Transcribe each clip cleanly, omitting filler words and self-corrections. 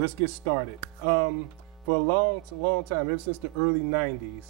Let's get started. For a long time, ever since the early 90s,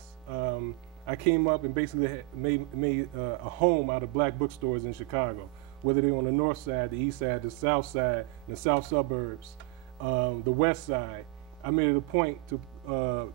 I came up and basically made a home out of black bookstores in Chicago, whether they're on the north side, the east side, the south side, the south suburbs, the west side. I made it a point to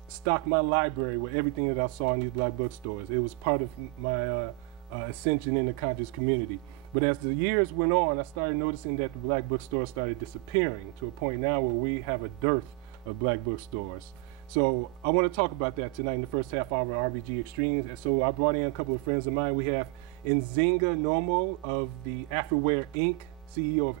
stock my library with everything that I saw in these black bookstores. It was part of my ascension in the conscious community. But as the years went on, I started noticing that the black bookstores started disappearing to a point now where we have a dearth of black bookstores. So I want to talk about that tonight in the first half hour of RBG Extremes. And so I brought in a couple of friends of mine. We have Nzingha Nommo of the AfriWare Inc., CEO of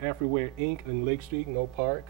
AfriWare Inc. in Lake Street, No Park.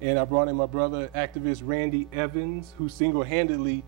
And I brought in my brother, activist Randy Evans, who single-handedly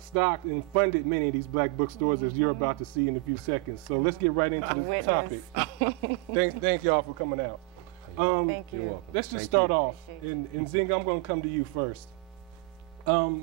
stocked and funded many of these black bookstores, as you're about to see in a few seconds. So let's get right into the topic. Thank y'all for coming out. Thank you. Let's just start off. And Nzingha, I'm going to come to you first.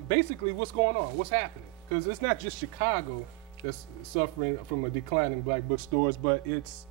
Basically, what's going on? What's happening? Because it's not just Chicago that's suffering from a decline in black bookstores, but it's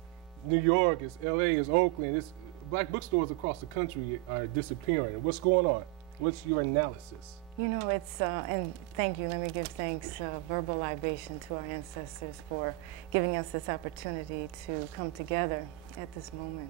New York, it's LA, it's Oakland. It's black bookstores across the country are disappearing. What's going on? What's your analysis? You know, it's, and thank you, let me give thanks, verbal libation to our ancestors for giving us this opportunity to come together at this moment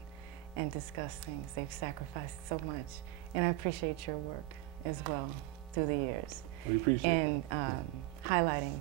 and discuss things. They've sacrificed so much, and I appreciate your work as well through the years. We appreciate it. And highlighting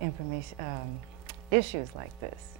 information, issues like this.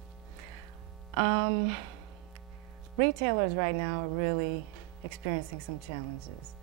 Retailers right now are really experiencing some challenges.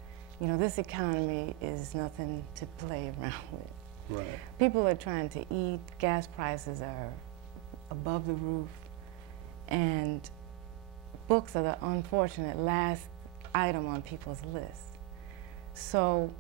You know, this economy is nothing to play around with. Right. People are trying to eat, gas prices are above the roof, and books are the unfortunate last item on people's list. So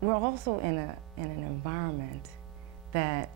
we're also in an environment that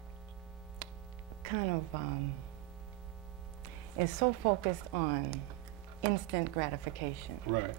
kind of is so focused on instant gratification. Right.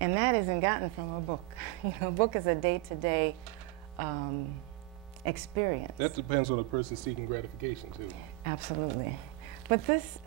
And that isn't gotten from a book. You know, a book is a day-to-day experience. That depends on the person seeking gratification, too. Absolutely. But this,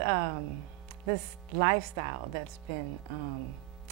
this lifestyle that's been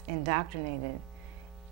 indoctrinated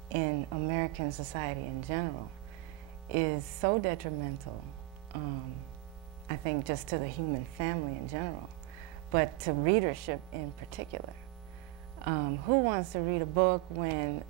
in American society in general is so detrimental, I think, just to the human family in general, but to readership in particular. Who wants to read a book when,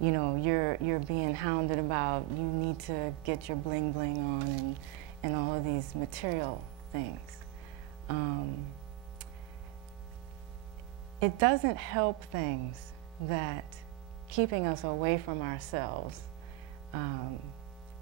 you know, you're being hounded about you need to get your bling bling on and all of these material things? It doesn't help things that keeping us away from ourselves,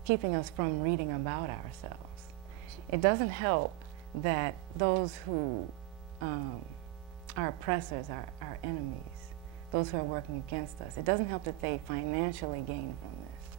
keeping us from reading about ourselves. It doesn't help that those who our oppressors, our enemies, those who are working against us. It doesn't help that they financially gain from this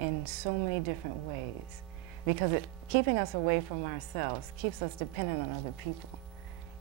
in so many different ways, because keeping us away from ourselves keeps us dependent on other people.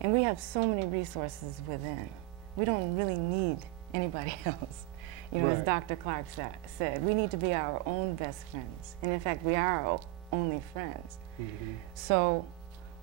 And we have so many resources within. We don't really need anybody else. You know, right. As Dr. Clark said, we need to be our own best friends. And in fact, we are our only friends. Mm-hmm. So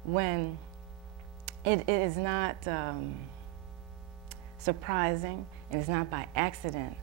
when it is not surprising, and it's not by accident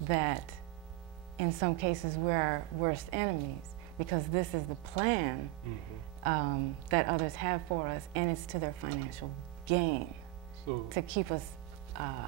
that in some cases we're our worst enemies, because this is the plan that others have for us, and it's to their financial gain, so, to keep us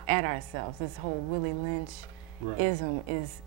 at ourselves. This whole Willie Lynch-ism is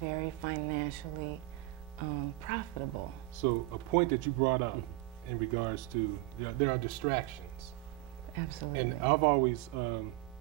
very financially profitable. So a point that you brought up in regards to, there are distractions. Absolutely. And I've always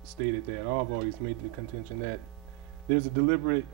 stated that, I've always made the contention that there's a deliberate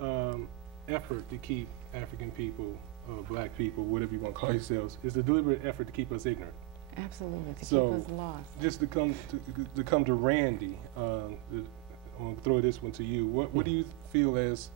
effort to keep African people, black people, whatever you want to call yourselves, it's a deliberate effort to keep us ignorant. Absolutely, to so keep us lost. Just to come to Randy, I'm going to throw this one to you. What do you feel as,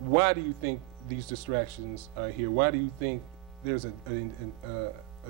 why do you think these distractions are here? Why do you think there's a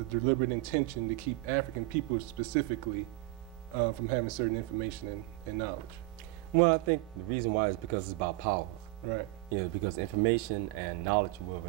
deliberate intention to keep African people specifically from having certain information and knowledge? Well, I think the reason why is because it's about power. Right. You know, because information and knowledge will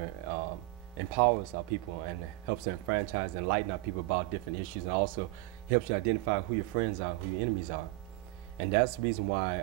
empowers our people and helps enfranchise and enlighten our people about different issues, and also helps you identify who your friends are, who your enemies are. And that's the reason why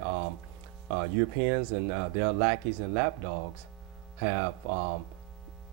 Europeans and their lackeys and lapdogs have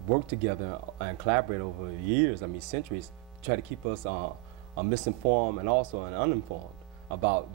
worked together and collaborated over years, I mean centuries, to try to keep us misinformed and also uninformed about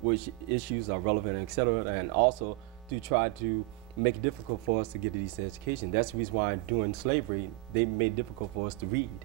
which issues are relevant, et cetera, and also to try to make it difficult for us to get a decent education. That's the reason why during slavery, they made it difficult for us to read.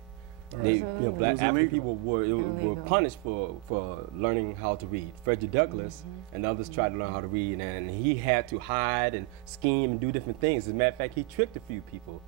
Right. They, you know, black African people were punished for learning how to read. Frederick Douglass and others tried to learn how to read, and he had to hide and scheme and do different things. As a matter of fact, he tricked a few people,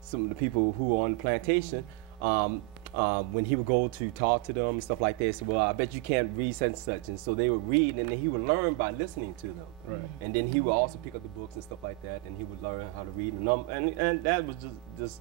some of the people who were on the plantation, when he would go to talk to them and stuff like that. He said, well, I bet you can't read such and such. And so they would read, and then he would learn by listening to them. Right. And then he would also pick up the books and stuff like that, and he would learn how to read. And that was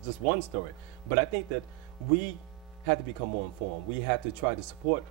just one story. But I think that we had to become more informed. We had to try to support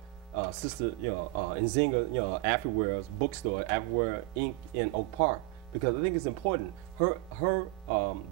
Sister, Nzingha, AfriWare's bookstore, AfriWare Inc. in Oak Park, because I think it's important. Her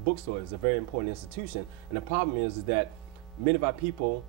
bookstore is a very important institution, and the problem is that many of our people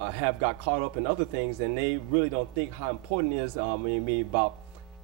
have got caught up in other things, and they really don't think how important it is about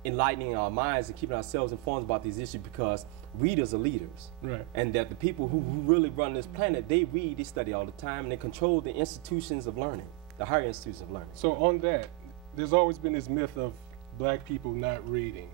enlightening our minds and keeping ourselves informed about these issues, because readers are leaders. Right. And that the people who really run this planet, they read, they study all the time, and they control the institutions of learning, the higher institutions of learning. So on that, there's always been this myth of black people not reading.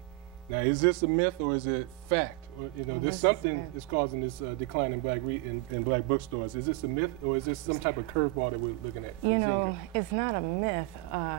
Now, is this a myth or is it fact? Or, there's something that's causing this decline in black bookstores. Is this a myth or is this some type of curveball that we're looking at? You know, it's not a myth.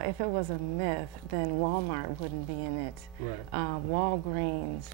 If it was a myth, then Walmart wouldn't be in it. Right. Walgreens,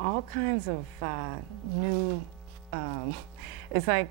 all kinds of new, it's like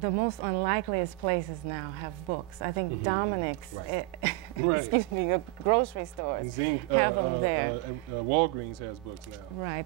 the most unlikeliest places now have books. I think Dominic's, excuse me, grocery stores have them there. Walgreens has books now. Right.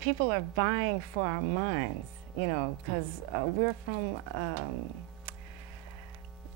People are buying for our minds, because we're from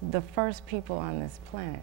the first people on this planet.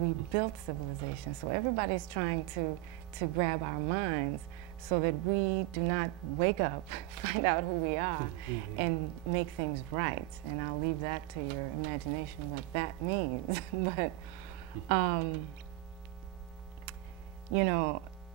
We built civilization, so everybody's trying to grab our minds so that we do not wake up, find out who we are, and make things right. And I'll leave that to your imagination what that means. But,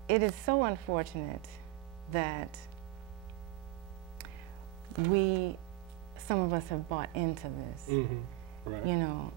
it is so unfortunate that some of us have bought into this. Right.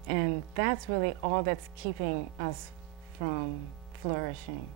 And that's really all that's keeping us from flourishing.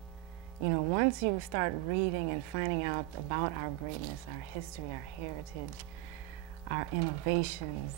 Once you start reading and finding out about our greatness, our history, our heritage, our innovations,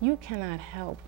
you cannot help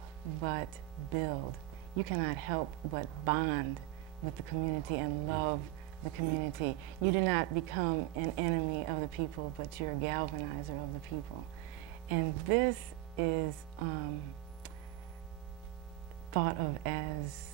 but build. You cannot help but bond with the community and love the community. You do not become an enemy of the people, but you're a galvanizer of the people. And this is thought of as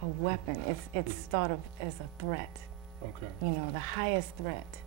a weapon. It's thought of as a threat. Okay. The highest threat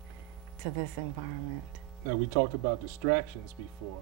to this environment. Now, we talked about distractions before.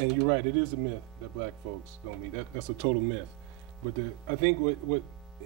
And you're right, it is a myth that black folks don't read. That's a total myth. But I think what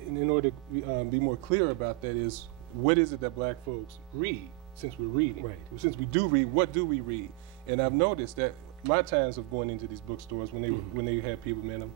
in order to be more clear about that is, what is it that black folks read, since we're reading? Right. Since we do read, what do we read? And I've noticed that my times of going into these bookstores when they had people in them,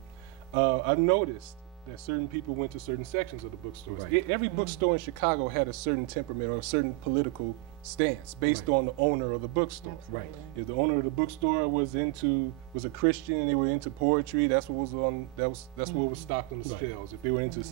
I've noticed that certain people went to certain sections of the bookstores. Right. Every bookstore in Chicago had a certain temperament or a certain political stance based on the owner of the bookstore. Absolutely. Right. If the owner of the bookstore was a Christian and they were into poetry, that's what was on. That's what was stocked on the shelves. If they were into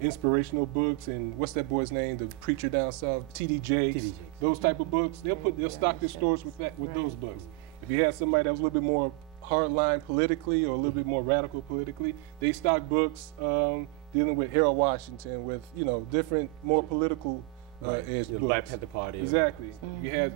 inspirational books and what's that boy's name, the preacher down south, T.D. Jakes, those type of books, they'll stock their stores with those books. If you had somebody that was a little bit more hardline politically or a little bit more radical politically, they stock books dealing with Harold Washington, with different, more political edged books. Black Panther Party. Exactly. You had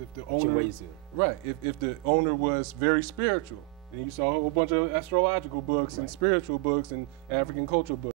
if the owner, right? If the owner was very spiritual, then you saw a whole bunch of astrological books and spiritual books and African cultural books.